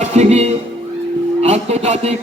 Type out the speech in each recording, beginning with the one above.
বার্ষিকী আন্তর্জাতিক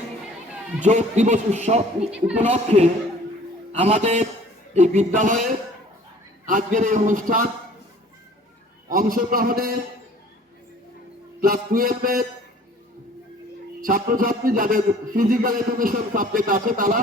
যোগ দিবস উৎসব উপলক্ষে আমাদের এই বিদ্যালয়ে আজকের এই অনুষ্ঠান অংশগ্রহণে ক্লাস 12 এর ছাত্রছাত্রী যাদের ফিজিক্যাল এডুকেশন সাবজেক্ট আছে তারা,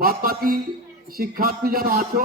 বাদ বাকি শিক্ষার্থী যারা আছো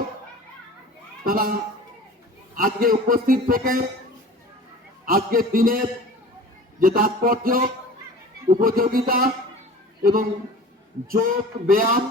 তারা আজকে উপস্থিত থেকে আজকের দিনের যে তাৎপর্য, উপযোগিতা এবং যোগ ব্যায়াম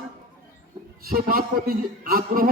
শেখার প্রতি আগ্রহ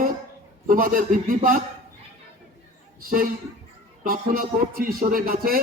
তোমাদের বৃদ্ধি পাক সেই প্রার্থনা করছি ঈশ্বরের কাছে।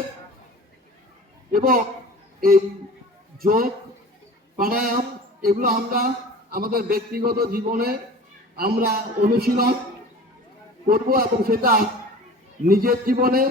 এবং এই যোগ প্রাণায়াম এগুলো আমরা আমাদের ব্যক্তিগত জীবনে আমরা অনুশীলন করব এবং সেটা নিজের জীবনে,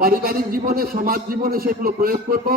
পারিবারিক জীবনে, সমাজ জীবনে সেগুলো প্রয়োগ করব,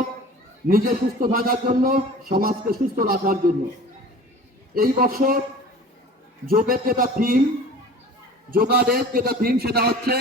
নিজে সুস্থ থাকার জন্য, সমাজকে সুস্থ রাখার জন্য। এই বছর যোগের যেটা থিম, যোগাদের যেটা থিম সেটা হচ্ছে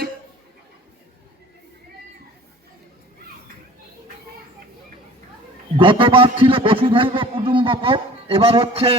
গতবার ছিল বসুধৈব কুটুম্বকম, এবার হচ্ছে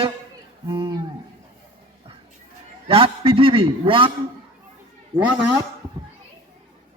এক পৃথিবী, ওয়ান আর্থ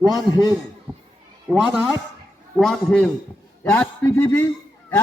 ওয়ান হেলথ, ওয়ান আর্থ ওয়ান হেলথ, এক পৃথিবী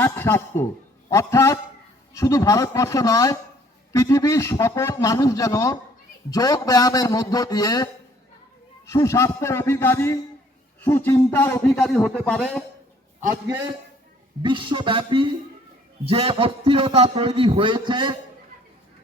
এক স্বাস্থ্য। অর্থাৎ শুধু ভারতবর্ষ নয়, পৃথিবীর সকল মানুষ যেন যোগ ব্যায়ামের মধ্য দিয়ে সুস্বাস্থ্যের অধিকারী, সুচিন্তার অধিকারী হতে পারে। আজকে বিশ্বব্যাপী যে অস্থিরতা তৈরি হয়েছে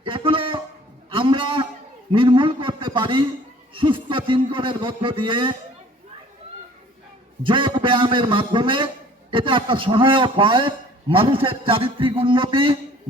এগুলো আমরা নির্মূল করতে পারি সুস্থ চিন্তনের মধ্য দিয়ে, যোগ ব্যায়ামের মাধ্যমে। এটা একটা সহায়ক হয় মানুষের চারিত্রিক উন্নতি,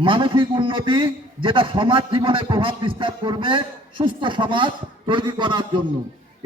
মানসিক উন্নতি, যেটা সমাজ জীবনে প্রভাব বিস্তার করবে সুস্থ সমাজ তৈরি করার জন্য।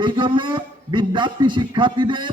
এই জন্য বিদ্যার্থী শিক্ষার্থীদের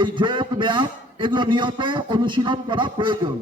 এই যোগ ব্যায়াম এগুলো নিয়ত অনুশীলন করা প্রয়োজন।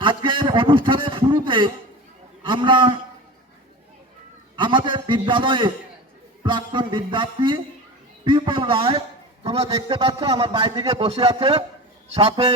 আজকের অনুষ্ঠানের শুরুতে আমরা আমাদের বিদ্যালয়ে প্রাক্তন বিদ্যার্থী পিপল রায়, তোমরা দেখতে পাচ্ছ আমার বাইরে বসে আছে, সাথে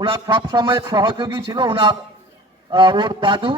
ওনার সবসময় সহযোগী ছিল ওর দাদু,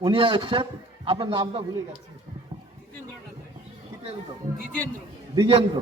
উনি এসছেন। আপনার নামটা ভুলে গেছে, দ্বিজেন্দ্র,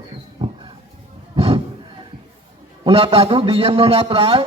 ওনার দাদু দ্বিজেন্দ্রনাথ রায়।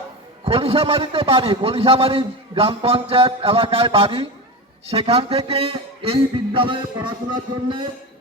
খলিশামারিতে বাড়ি, খলিশামারি গ্রাম পঞ্চায়েত এলাকায় বাড়ি। সেখান থেকে এই বিদ্যালয়ে পড়াশোনার জন্য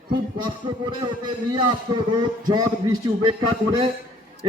খুব কষ্ট করে ওকে নিয়ে আসতো, রোদ ঝড় বৃষ্টি উপেক্ষা করে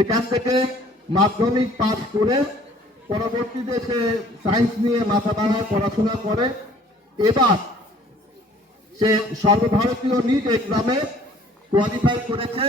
এখান থেকে মাধ্যমিক পাস করে পরবর্তীতে সে সায়েন্স নিয়ে মাথা দাঁড়ায় পড়াশোনা করে। এবার সে সর্বভারতীয় নিট এক্সামে কোয়ালিফাই করেছে,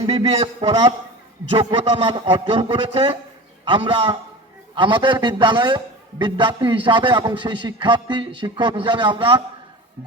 MBBS পড়ার যোগ্যতা মান অর্জন করেছে। আমরা আমাদের বিদ্যালয়ে বিদ্যার্থী হিসাবে এবং সেই শিক্ষক হিসাবে আমরা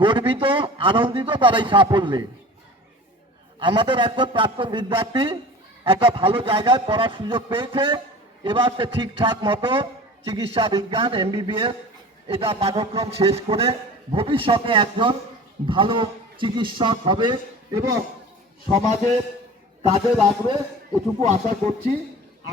গর্বিত, আনন্দিত তার এই সাফল্যে। আমাদের একজন প্রাক্তন বিদ্যার্থী একটা ভালো জায়গায় পড়ার সুযোগ পেয়েছে। এবার সে ঠিকঠাক মতো চিকিৎসা বিজ্ঞান MBBS এটা পাঠ্যক্রম শেষ করে ভবিষ্যতে একজন ভালো চিকিৎসক হবে এবং সমাজের কাজে লাগবে, এটুকু আশা করছি।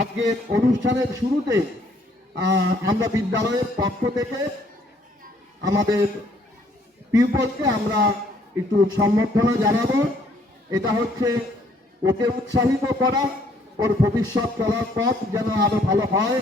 আজকের অনুষ্ঠানের শুরুতে আমরা বিদ্যালয়ের পক্ষ থেকে আমাদের পিপলকে আমরা একটু সম্বর্ধনা জানাবো। এটা হচ্ছে ওকে উৎসাহিত করা, ওর ভবিষ্যৎ চলার পথ যেন আরো ভালো হয়,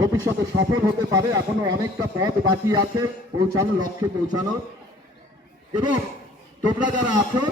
ভবিষ্যতে সফল হতে পারে। এখনো অনেকটা পথ বাকি আছে পৌঁছানো, লক্ষ্যে পৌঁছানো। এবং তোমরা যারা আছো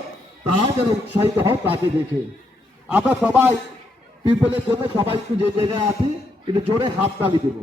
তারাও যেন উৎসাহিত হও তাকে দেখে। আমরা সবাই পিপলের জন্য সবাই একটু যে জায়গায় আছি একটু জোরে হাততালি দেবো।